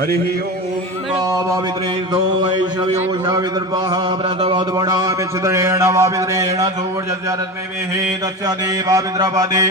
हरिः ओं वाविद्रेधो वैषव्योषा विदर्भः व्रतवद्गुणामिच्छिद्रेण वाविद्रेण सूर्यस्य रश्मिभिः तस्य देवाविद्रपदे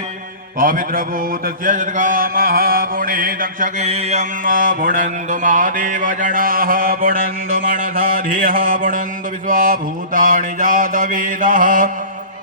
पवित्रभूतस्य यद्गामः पुणे दक्षकेयं पुणन्तु मा देवजनाः पुणन्तु मनसा धियः पुणन्तु विश्वाभूतानि जातवेदः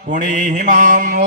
पुणीहिमाम् ॐ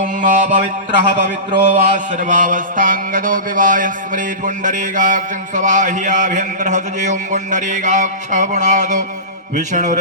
पवित्रः पवित्रो वा सर्वावस्थाङ्गतो विवाय स्मरेत् पुण्डरीकाक्षं स्वाह्याभ्यन्तरः सुजयों पुण्डरीकाक्षः पुनादो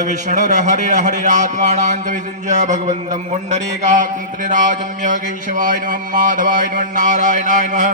विष्णुर्हरिरात्मानां च विसृज्य भगवन्तं पुण्डरीकाक्षं त्रिराजम्य केशवाय नमः माधवाय नमः नारायणाय नमः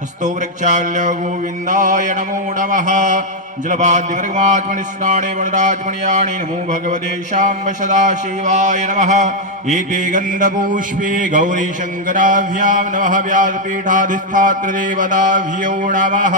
हस्तो वृक्षाल्य गोविन्दाय नमो नमः जलपाद्यमृगमात्मनिस्नाने वनराजमणियाणि नमो भगवते शाम्ब सदाशिवाय नमः एते गन्धपुष्पे गौरीशङ्कराभ्यां नमः व्यासपीठाधिष्ठात्रदेवताभ्यो नमः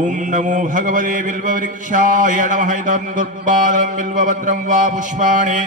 ॐ नमो भगवते बिल्ववृक्षाय नमः इदं दुर्बालं बिल्वभद्रं वा पुष्पाणि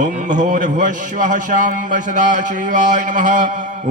ॐ भूर्भुवस्वः शाम्ब सदाशिवाय नमः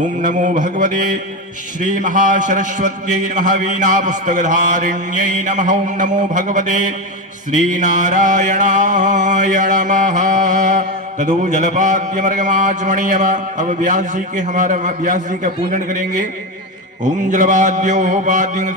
ॐ नमो भगवते श्रीमहासरस्वत्यै नमः वीणापुस्तकधारिण्यै नमः ॐ नमो भगवते श्रीनारायणाय नमः तदो जलपाद्यमर्गमाचमणीयम। अब व्यास जी के हमारा व्यास जी का पूजन करेंगे। ओम जलपाद्यो पाद्यं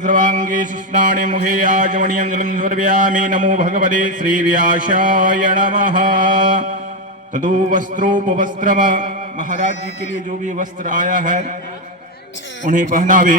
सर्वांगे स्नाने मुखे आचमणीयं जलं समर्पयामि। नमो भगवते श्रीव्यासाय नमः। तदो वस्त्रोपवस्त्रम, महाराज जी के लिए जो भी वस्त्र आया है उन्हें पहनावे।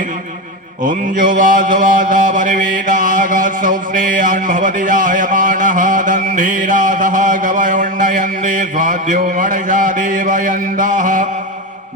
ओम जो वासवासा परिवेदागसौश्रेयान् भवति जायमानः दन्धीरासः गवयोन्नयन्ते स्वाद्यो मनसा देवयन्तः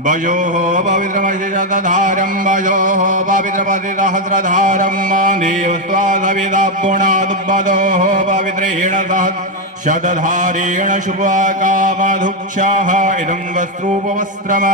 भजोः पवित्रमशिषधारं भजोः पवित्रपतिसहस्रधारं देवस्वासविदापुणादुपदोः पवित्रेण सह शतधारेण शुभकामधुक्षः इदं वस्त्रोपवस्त्रम।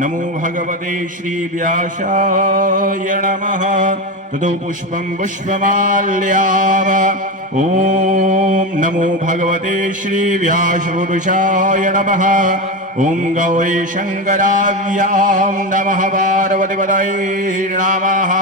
नमो भगवते श्रीव्यासाय नमः। तदो पुष्पं पुष्पमाल्याम। ॐ नमो भगवते श्रीव्यासपुरुषाय नमः। ॐ गौरीशङ्कराभ्यां नमः। पार्वतीपतये नमः।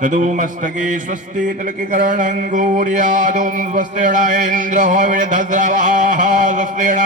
तदो मस्तके स्वस्ति तिलकीकरणं कुर्यात्। ॐ स्वस्तेन इन्द्रः विदधस्रवाः स्वस्तेन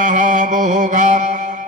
भोगा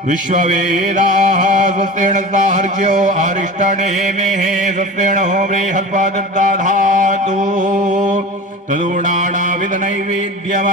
विश्ववेदाः स्वस्तेन सार्क्यो अरिष्टनेमिः स्वस्तेन बृहस्पतिर्दधातु। तदो नानाविधनैवेद्यम्।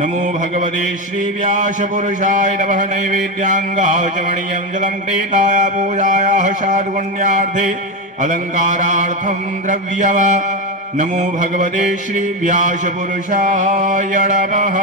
नमो भगवते श्रीव्यासपुरुषाय नमः। नैवेद्याङ्गाचमणीयं जलं क्रेताय पूजायाः साधुपुण्यार्थे अलङ्कारार्थं द्रव्यम्। नमो भगवते श्रीव्यासपुरुषाय नमः।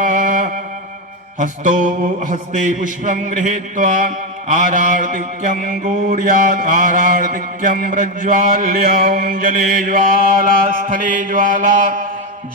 हस्ते पुष्पं गृहीत्वा आरार्तिक्यं कुर्यात्। आरार्तिक्यं प्रज्वाल्य जले ज्वाला स्थले ज्वाला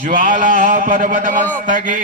ज्वाला पर्वतमस्तके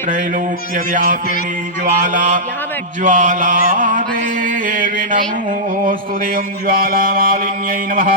त्रैलोक्यव्यापिनी ज्वाला ज्वाला देवी नमोऽस्तु। देवं ज्वालामालिन्यै नमः।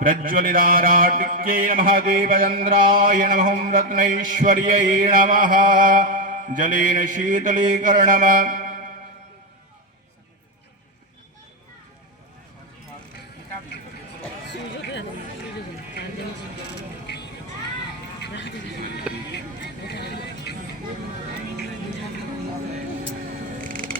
प्रज्वलितारार्तिक्यै नमः। देवचन्द्राय नमः। रत्नैश्वर्यै नमः। जलेन शीतलीकरणम्।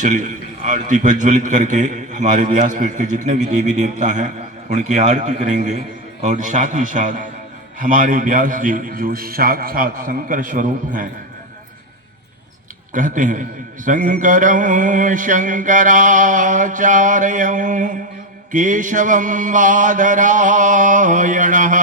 चलिए आरती प्रज्वलित करके हमारे व्यासपीठ के जितने भी देवी देवता हैं उनकी आरती करेंगे। और साथ ही साथ हमारे व्यास जी जो साक्षात शंकर स्वरूप हैं, कहते हैं शंकरं शंकराचार्यं केशवं बादरायणः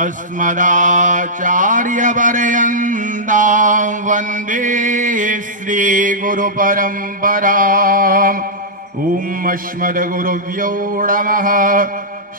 अस्मदाचार्यपर्यन्तां वन्दे श्रीगुरुपरम्पराम्। ॐ अस्मद्गुरुभ्यो नमः।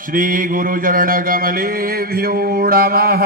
श्रीगुरुचरणकमलेभ्यो नमः।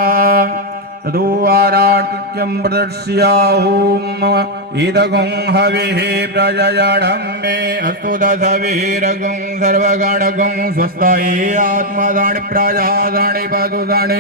तदो आरार्तिक्यं प्रदर्श्य ॐ इदगुं हविः प्रजननं मे अस्तु दशभिरगुं सर्वगणगुं स्वस्ताये आत्मदानि प्रजादानि पदुदानि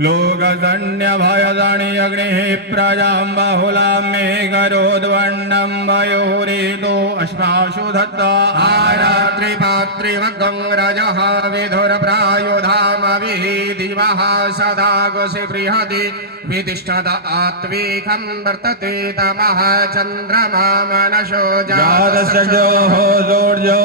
लोकसन्न्यभयदणि अग्निः प्रजां बहुलां मे करोद्वण्डं वयोरेतो अश्माशु दत्ता आरात्रिपात्रिमग्गं रजः विधुरप्रायुधामभिः दिवः सदा गुसि बृहति वितिष्ठत आत्वीकं वर्तते तमः चन्द्रमा मनशो जातसजोः सूर्यो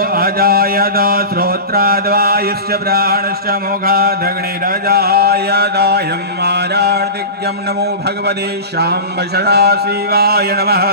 अजायत श्रोत्राद्वायुश्च प्राणश्च मुखादग्निरजायदायं आरार्तिक्यं नमो भगवते शाम्ब सदाशिवाय नमः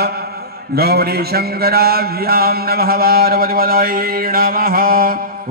गौरी शंकराभ्यां नमः पार्वतीपतये नमः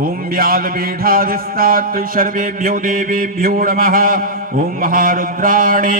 ओं व्यासपीठाधिष्ठात् सर्वेभ्यो देवेभ्यो नमः ओं महारुद्राणि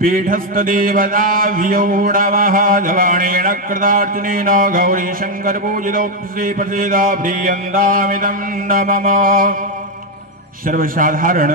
पीठस्थदेवताभ्यो नमः जवाणेन कृतार्चनेन गौरी शंकर पूजितो श्रीप्रसीदा प्रियन्तामिदं नमः। सर्वसाधारण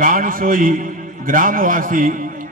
कानसोई ग्रामवासी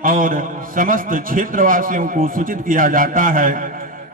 और समस्त क्षेत्रवासियों को सूचित किया जाता है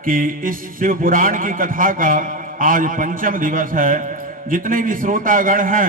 कि इस शिव पुराण की कथा का आज पंचम दिवस है। जितने भी श्रोतागण हैं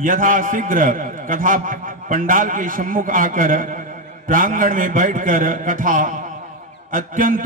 यथाशीघ्र कथा पंडाल के सम्मुख आकर प्रांगण में बैठकर कथा अत्यंत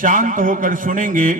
शांत होकर सुनेंगे,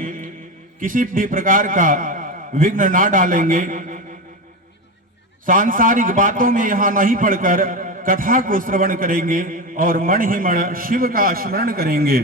किसी भी प्रकार का विघ्न ना डालेंगे, सांसारिक बातों में यहाँ नहीं पढ़कर कथा को श्रवण करेंगे और मन ही मन शिव का स्मरण करेंगे।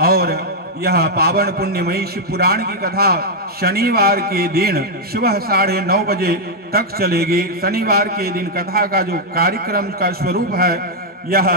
और यह पावन पुण्यमयी शिव पुराण की कथा शनिवार के दिन सुबह 9:30 बजे तक चलेगी। शनिवार के दिन कथा का जो कार्यक्रम का स्वरूप है, यह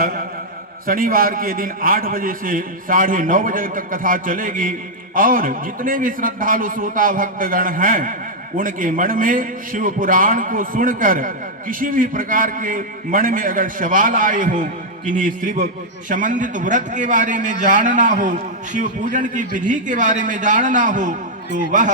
शनिवार के दिन 8 बजे से 9:30 बजे तक कथा चलेगी। और जितने भी श्रद्धालु श्रोता भक्तगण हैं उनके मन में शिव पुराण को सुनकर किसी भी प्रकार के मन में अगर सवाल आए हो, किन्हीं शिव संबंधित व्रत के बारे में जानना हो, शिव पूजन की विधि के बारे में जानना हो, तो वह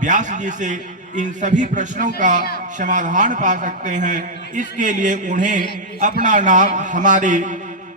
व्यास जी से इन सभी प्रश्नों का समाधान पा सकते हैं। इसके लिए उन्हें अपना नाम हमारे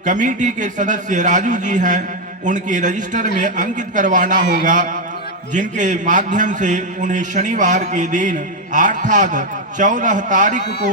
कमेटी के सदस्य राजू जी हैं, उनके रजिस्टर में अंकित करवाना होगा, जिनके माध्यम से उन्हें शनिवार के दिन अर्थात 14 तारीख को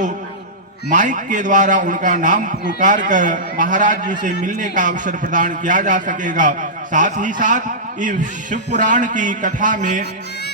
माइक के द्वारा उनका नाम पुकार कर महाराज जी से मिलने का अवसर प्रदान किया जा सकेगा। साथ ही साथ इस शिव पुराण की कथा में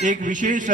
एक विशेष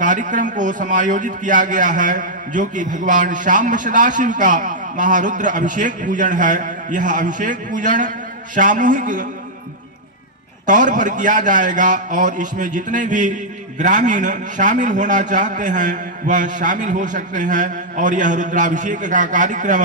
कार्यक्रम को समायोजित किया गया है, जो कि भगवान शाम्ब सदाशिव का महारुद्र अभिषेक पूजन है। यह अभिषेक पूजन सामूहिक तौर पर किया जाएगा और इसमें जितने भी ग्रामीण शामिल होना चाहते हैं वह शामिल हो सकते हैं। और यह रुद्राभिषेक का कार्यक्रम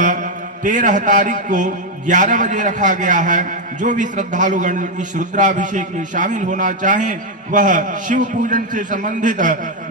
13 तारीख को 11 बजे रखा गया है। जो भी श्रद्धालुगण इस रुद्राभिषेक में शामिल होना चाहें वह शिव पूजन से संबंधित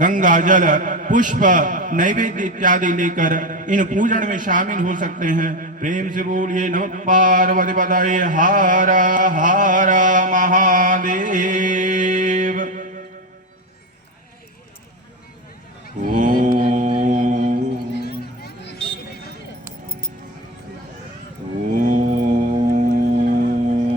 गंगा जल, पुष्प, नैवेद्य इत्यादि लेकर इन पूजन में शामिल हो सकते हैं। प्रेम से बोलिए नमः पार्वतीपतये हर हर महादेव।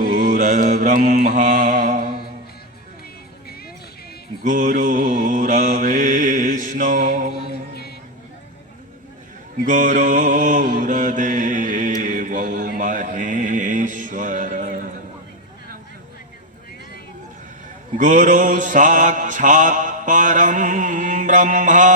गुरुर्ब्रह्मा गुरुर्विष्णु गुरुर्देवो महेश्वर गुरु साक्षात् परं ब्रह्मा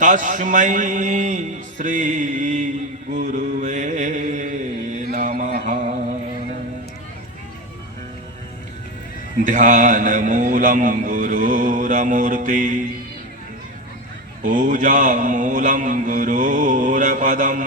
तस्मै श्री गुरुवे नमः। ध्यानमूलं गुरुरमूर्ति पूजामूलं गुरुरपदं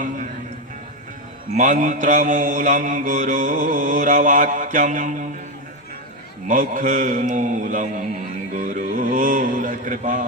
मंत्रमूलं गुरुरवाक्यं मुखमूलं गुरुरकृपा।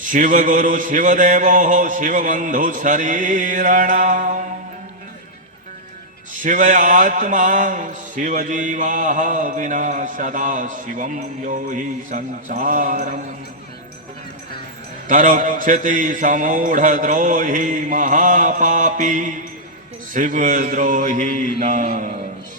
शिवगुरु शिवदेवो शिवबन्धु शरीरणा शिव आत्मा शिवजीवा विना सदा शिवं यो हि संसारम् तरुक्षति समूढ़द्रोही महापापी शिवद्रोही न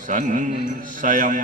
संशयम्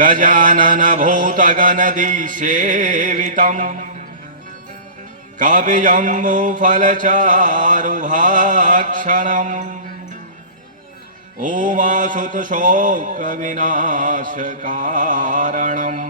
गजानन भूतगणधीसेवितम् कविजम्बुफलचारुभाक्षणम् उमासुतशोकविनाशकारणम्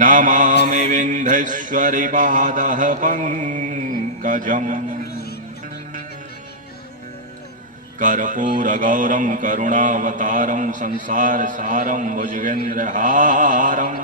नमामि विन्ध्येश्वरि पादः पङ्कजम् कर्पूरगौरं करुणावतारं संसारसारं भुजगेन्द्रहारं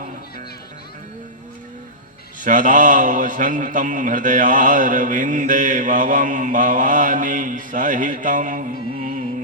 सदा वसन्तं हृदयारविन्दे भवं भवानी सहितं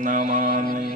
नमामि।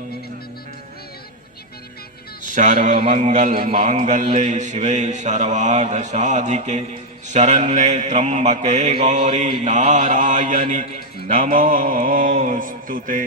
सर्वमङ्गलमाङ्गल्ये शिवे सर्वार्धसाधिके शरण्ये त्र्यम्बके गौरी नारायणि नमोऽस्तुते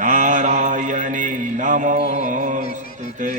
नारायणि नमोऽस्तुते।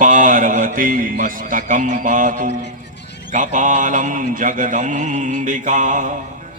पार्वती मस्तकं पातु कपालं जगदम्बिका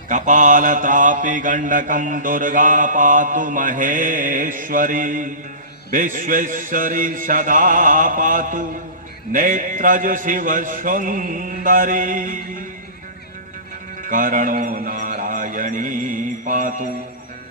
कपालतापि गण्डकं दुर्गा पातु महेश्वरी विश्वेश्वरी सदा पातु नेत्रज शिवसुन्दरी कर्णो नारायणी पातु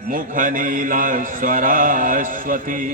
मुखनीला सरस्वती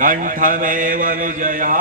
कंठमेव विजया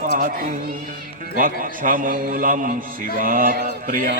पातु वक्षमूलं शिवप्रिया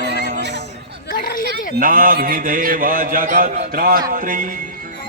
नाभिदेव जगत्रात्री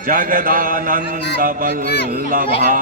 जगदानन्दवल्लभा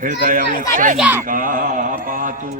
हृदयं चण्डिका पातु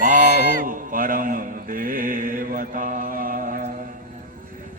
बाहु परम देवता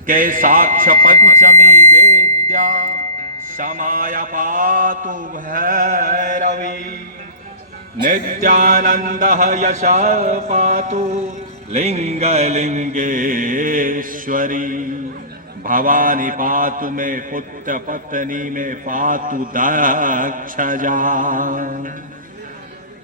केशाक्ष पंचमी वेद्या समाय पातु भैरवी नित्यानन्दः यशः पातु लिंगलिंगेश्वरी भवानी पातु मे पुत्र पत्नी में पातु दक्षजा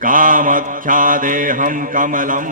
कामख्या देहं कमलं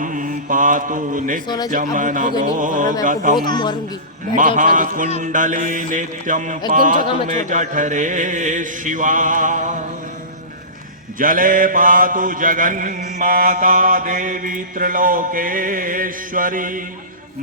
पातु नित्यमनवोगतं महाकुण्डली नित्यं पातु मे जठरे शिवा जले पातु जगन्माता देवी त्रिलोकेश्वरी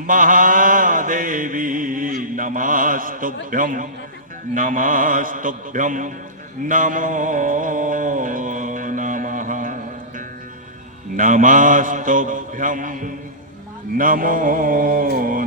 महादेवी नमस्तुभ्यं नमस्तुभ्यं नमो नमः नमस्तुभ्यं नमो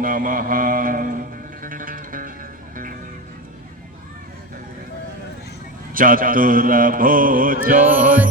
नमः। चतुर्भुजो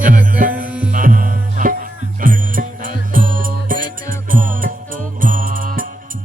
जगन्नाथ कंठशोभित कौस्तुभा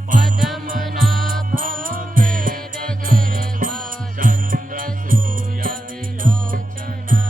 पद्मनाभो वेदगर्भा चन्द्रसूर्यविलोचना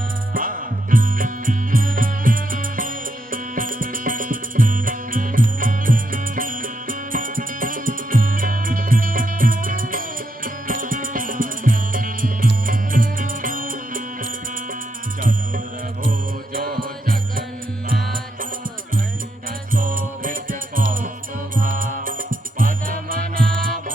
चतुर्भुजो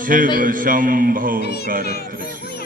शिव शंभो कर त्रिशूल,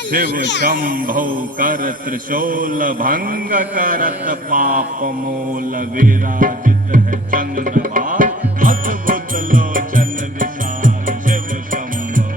शिव शंभो कर त्रिशूल, भंग करत पाप मूल, विराजित है चंद्रभाल, अद्भुत लोचन विशाल। शिव शंभो,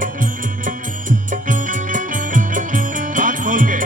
हाथ खोल के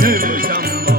शिव शंभो,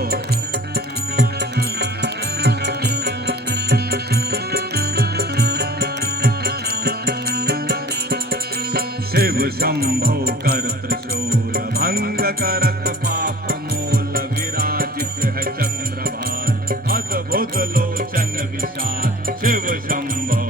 शिव शंभो कर त्रिशूल, भंग करत पाप मूल, विराजित है चंद्रभाल, अद्भुत लोचन विशाल। शिव शंभो,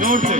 जोर से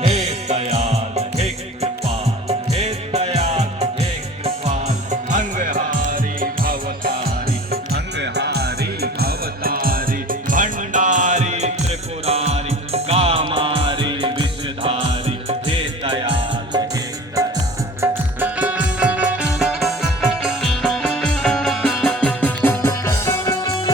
हे दयाल, हे कृपाल, हे दयाल, हे कृपाल, अंगहारी भवतारी, अंगहारी भवतारी, भंडारी त्रिपुरारी, कामारी विषधारी, हे दयाल, हे दयाल।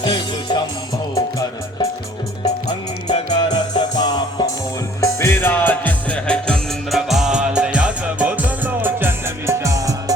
शिव शंभो कर त्रिशूल, भंग करत पाप मूल, विराजित है चंद्रभाल, अद्भुत लोचन विशाल।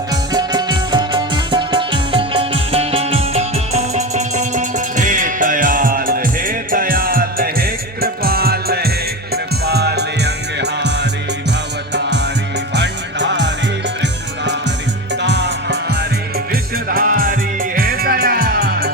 हे दयाल, हे दयाल, हे कृपाल, हे कृपाल, अंगहारी भवतारी, भंडारी त्रिपुरारी, कामारी विषधारी, हे दयाल।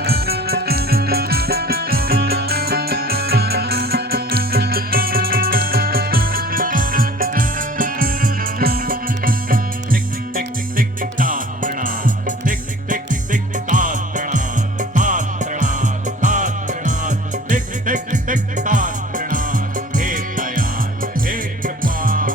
टिक टिक टिक ताक प्रणाद, टिक टिक टिक ताक प्रणाद, ताक प्रणाद, ताक प्रणाद, टिक टिक टिक ताक प्रणाद। हे दयाल, हे कृपाल,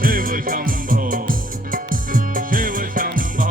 शिव शंभो, शिव शंभो,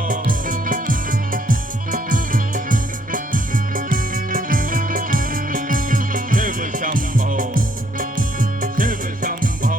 शिव शंभो, शिव शंभो,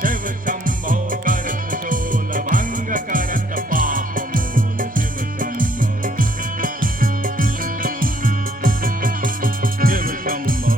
शिव शंभो कर त्रिशूल, भंग करत पाप मूल। शिव शंभो, शिव शंभो,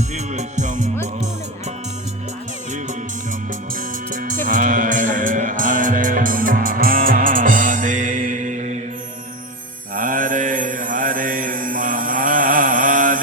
शिव शंभो, शिव शंभो। हर हर महादेव, हर हर महादेव,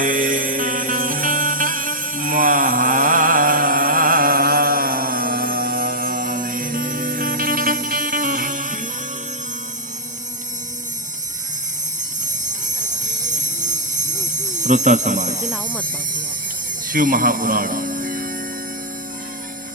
महादेव। श्रोता समाज, शिव महापुराण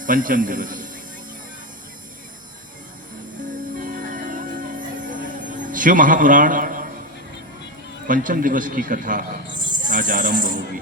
पंचम दिवस, शिव महापुराण पंचम दिवस की कथा आज आरंभ होगी।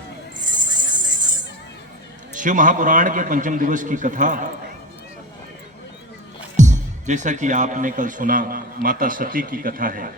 शिव महापुराण के पंचम दिवस की कथा, जैसा कि आपने कल सुना, माता सती की कथा है।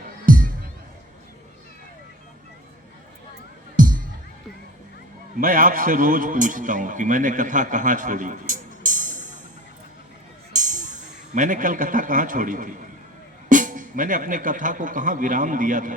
मैं आपसे रोज पूछता हूं कि मैंने कथा कहां छोड़ी थी। मैंने कल कथा कहां छोड़ी थी? मैंने अपने कथा को कहां विराम दिया था?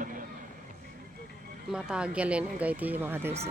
माता आज्ञा लेने गई थी महादेव से।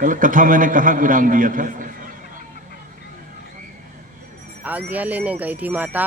कल कथा मैंने कहां विराम दिया था? आज्ञा लेने गई थी माता।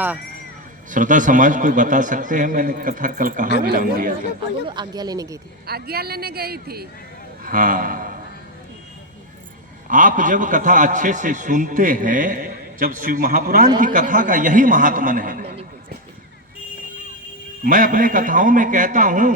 श्रोता समाज को बता सकते हैं मैंने कथा कल कहां विराम दिया था? आज्ञा लेने गई थी। आज्ञा लेने गई थी। हाँ, आप जब कथा अच्छे से सुनते हैं, जब शिव महापुराण की कथा का यही महात्मन है। मैं अपने कथाओं में कहता हूं,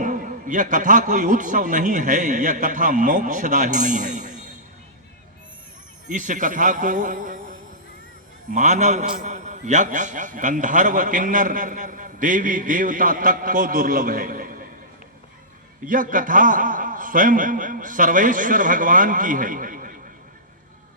यह कथा कोई उत्सव नहीं है, यह कथा मोक्षदायिनी है। इस कथा को मानव, यक्ष, गंधर्व, किन्नर, देवी देवता तक को दुर्लभ है। यह कथा स्वयं सर्वेश्वर भगवान की है।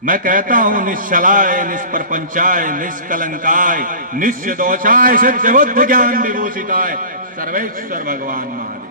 मैं कहता हूं निश्चलाय निष्प्रपंचाय निष्कलंकाय निश्चदोषाय सिद्ध बुद्ध ज्ञान विभूषिताय सर्वेश्वर भगवान महादेव।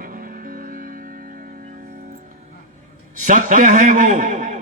सत्य है वो